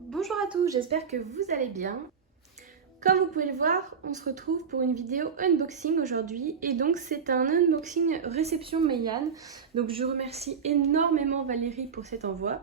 Bonjour à tous, j'espère que vous allez bien. Comme vous pouvez le voir, on se retrouve pour une vidéo unboxing aujourd'hui et donc c'est un unboxing réception Meian. Donc je remercie énormément Valérie pour cet envoi.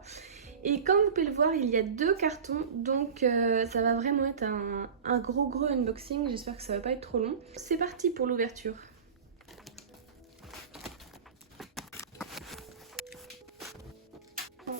Et comme vous pouvez le voir, il y a deux cartons, donc ça va vraiment être un gros unboxing. J'espère que ça va pas être trop long. C'est parti pour l'ouverture.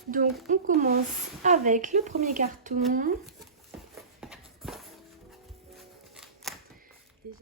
Donc on commence avec le premier carton.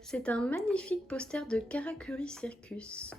C'est un magnifique poster de Karakuri Circus.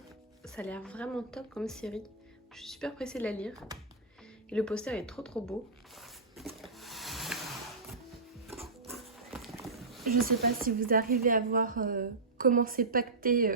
Ça a l'air vraiment top comme série. Je suis super pressée de la lire. Et le poster est trop beau. Je sais pas si vous arrivez à voir comment c'est pacté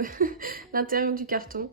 l'intérieur du carton.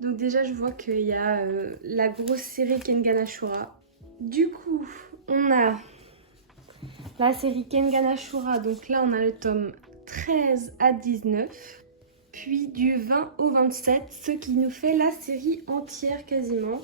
Donc déjà je vois qu'il y a la grosse série Kengan Ashura. Du coup on a la série Kengan Ashura. Donc là on a le tome 13 à 19. Puis du 20 au 27, ce qui nous fait la série entière quasiment.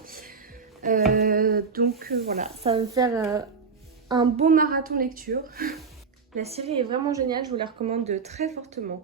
Donc voilà, ça va me faire un beau marathon lecture. La série est vraiment géniale, je vous la recommande très fortement.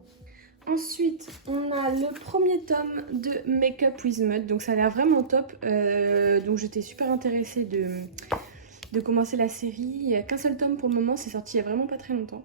Ensuite, on a le premier tome de Make Up with Mud, donc ça a l'air vraiment top. Donc j'étais super intéressée de commencer la série. Il n'y a qu'un seul tome pour le moment, c'est sorti il n'y a vraiment pas très longtemps.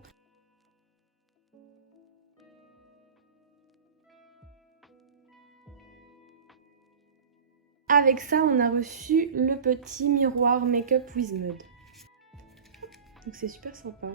Avec ça, on a reçu le petit miroir Make Up with Mud. Donc c'est super sympa.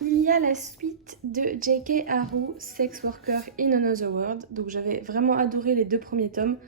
Il y a la suite de J.K. Haru, Sex Worker in Another World. Donc j'avais vraiment adoré les deux premiers tomes.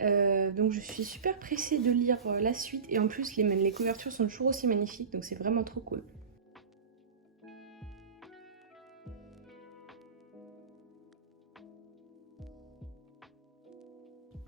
Donc je suis super pressée de lire la suite. Et en plus, les couvertures sont toujours aussi magnifiques. Donc c'est vraiment trop cool.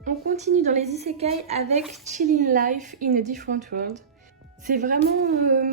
On continue dans les isekai avec Chilling Life in a Different World. C'est vraiment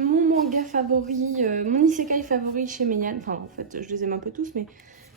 mon manga favori, mon isekai favori chez Meian. Enfin, en fait, je les aime un peu tous, mais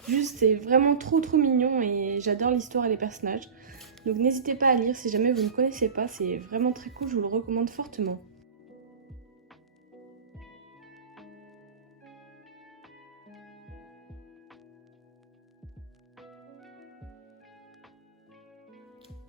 juste, c'est vraiment trop mignon et j'adore l'histoire et les personnages. Donc n'hésitez pas à lire si jamais vous ne connaissez pas, c'est vraiment très cool, je vous le recommande fortement.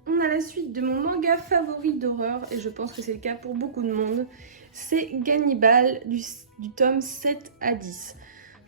On a la suite de mon manga favori d'horreur, et je pense que c'est le cas pour beaucoup de monde. C'est Gannibal du tome 7 à 10.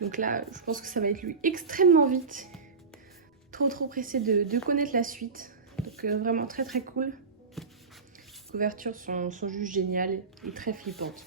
Donc là, je pense que ça va être lu extrêmement vite. Trop pressée de connaître la suite. Donc vraiment très cool. Les couvertures sont juste géniales et très flippantes.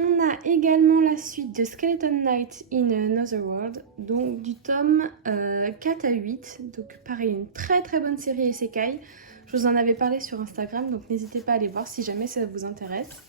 On a également la suite de Skeleton Knight in Another World, donc du tome 4 à 8. Donc pareil, une très bonne série isekai. Je vous en avais parlé sur Instagram, donc n'hésitez pas à aller voir si jamais ça vous intéresse.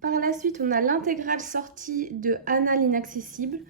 Par la suite, on a l'intégrale sortie de Anna l'Inaccessible.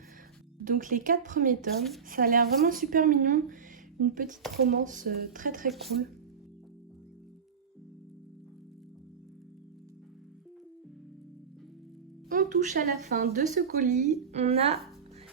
Donc les 4 premiers tomes. Ça a l'air vraiment super mignon. Une petite romance très cool. On touche à la fin de ce colis. On a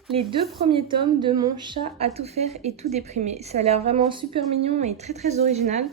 les 2 premiers tomes de Mon chat à tout faire et tout déprimer. Ça a l'air vraiment super mignon et très original.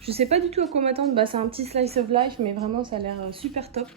Je sais pas du tout à quoi m'attendre. Bah, c'est un petit slice of life, mais vraiment ça a l'air super top.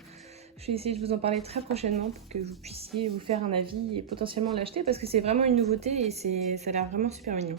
Je vais essayer de vous en parler très prochainement pour que vous puissiez vous faire un avis et potentiellement l'acheter parce que c'est vraiment une nouveauté et ça a l'air vraiment super mignon.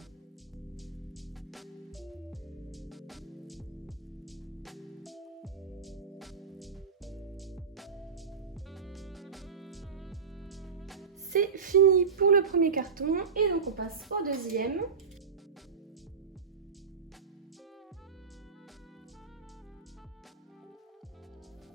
C'est fini pour le premier carton et donc on passe au deuxième.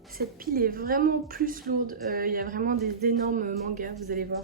Cette pile est vraiment plus lourde, il y a vraiment des énormes mangas, vous allez voir,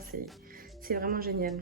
c'est vraiment génial.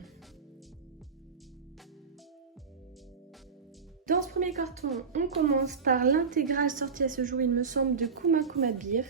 Dans ce premier carton, on commence par l'intégrale sortie à ce jour, il me semble, de Kuma Kuma Beer.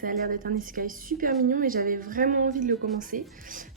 Ça a l'air d'être un isekai super mignon et j'avais vraiment envie de le commencer.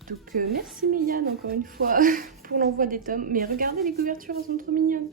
Donc merci Meian encore une fois pour l'envoi des tomes. Mais regardez les couvertures, elles sont trop mignonnes.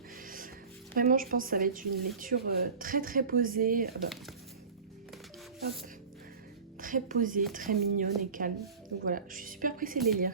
Vraiment je pense que ça va être une lecture très posée. Hop. Très posée, très mignonne et calme. Donc voilà, je suis super pressée de les lire.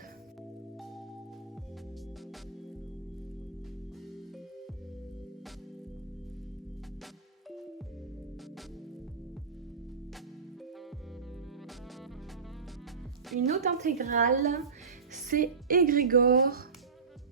Une autre intégrale, c'est Égrégore,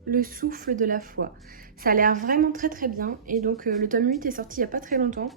le souffle de la foi. Ça a l'air vraiment très bien et donc le tome 8 est sorti il n'y a pas très longtemps.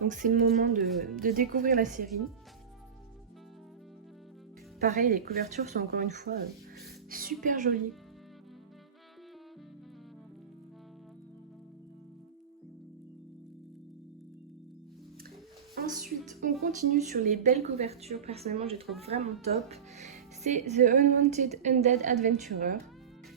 Donc c'est le moment de découvrir la série. Pareil, les couvertures sont encore une fois super jolies. Ensuite, on continue sur les belles couvertures. Personnellement, je les trouve vraiment top. C'est The Unwanted Undead Adventurer.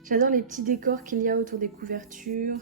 J'adore les petits décors qu'il y a autour des couvertures.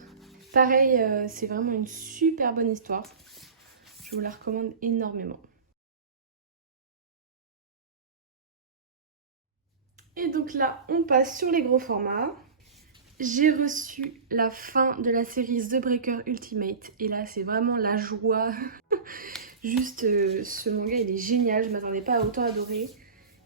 Pareil, c'est vraiment une super bonne histoire. Je vous la recommande énormément. Et donc là, on passe sur les gros formats. J'ai reçu la fin de la série The Breaker Ultimate. Et là, c'est vraiment la joie. Juste, ce manga, il est génial. Je ne m'attendais pas à autant adorer.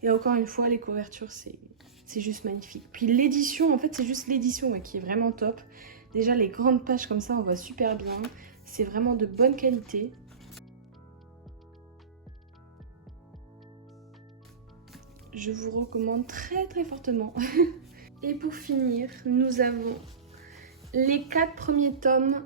Et encore une fois, les couvertures, c'est juste magnifique. Puis l'édition, en fait, c'est juste l'édition qui est vraiment top. Déjà, les grandes pages comme ça, on voit super bien. C'est vraiment de bonne qualité. Je vous recommande très fortement. Et pour finir, nous avons les 4 premiers tomes,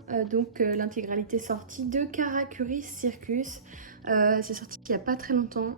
l'intégralité sortie de Karakuri Circus. C'est sorti il n'y a pas très longtemps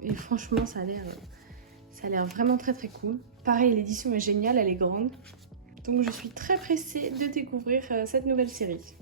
et franchement ça a l'air vraiment très cool. Pareil, l'édition est géniale, elle est grande. Donc je suis très pressée de découvrir cette nouvelle série.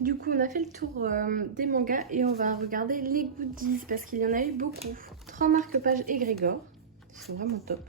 Du coup, on a fait le tour des mangas et on va regarder les goodies parce qu'il y en a eu beaucoup. 3 marque-pages Égrégore, ils sont vraiment top.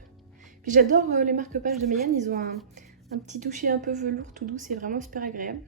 Puis j'adore les marque-pages de Meian, ils ont un petit toucher un peu velours tout doux, c'est vraiment super agréable.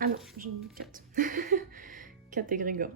Ah non, j'en ai 4. 4 Égrégore,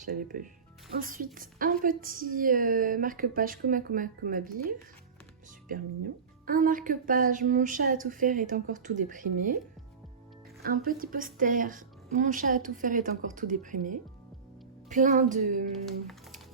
je l'avais pas eu. Ensuite, un petit marque-page Komabir, super mignon. Un marque-page Mon chat à tout faire est encore tout déprimé. Un petit poster Mon chat à tout faire est encore tout déprimé. Plein de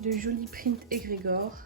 jolis prints Égrégore.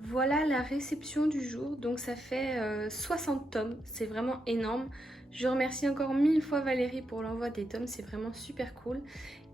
Voilà la réception du jour, donc ça fait 60 tomes, c'est vraiment énorme. Je remercie encore 1000 fois Valérie pour l'envoi des tomes, c'est vraiment super cool.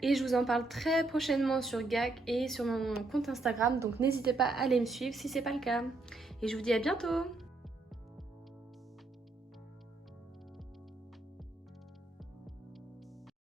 Et je vous en parle très prochainement sur Gak et sur mon compte Instagram, donc n'hésitez pas à aller me suivre si c'est pas le cas. Et je vous dis à bientôt!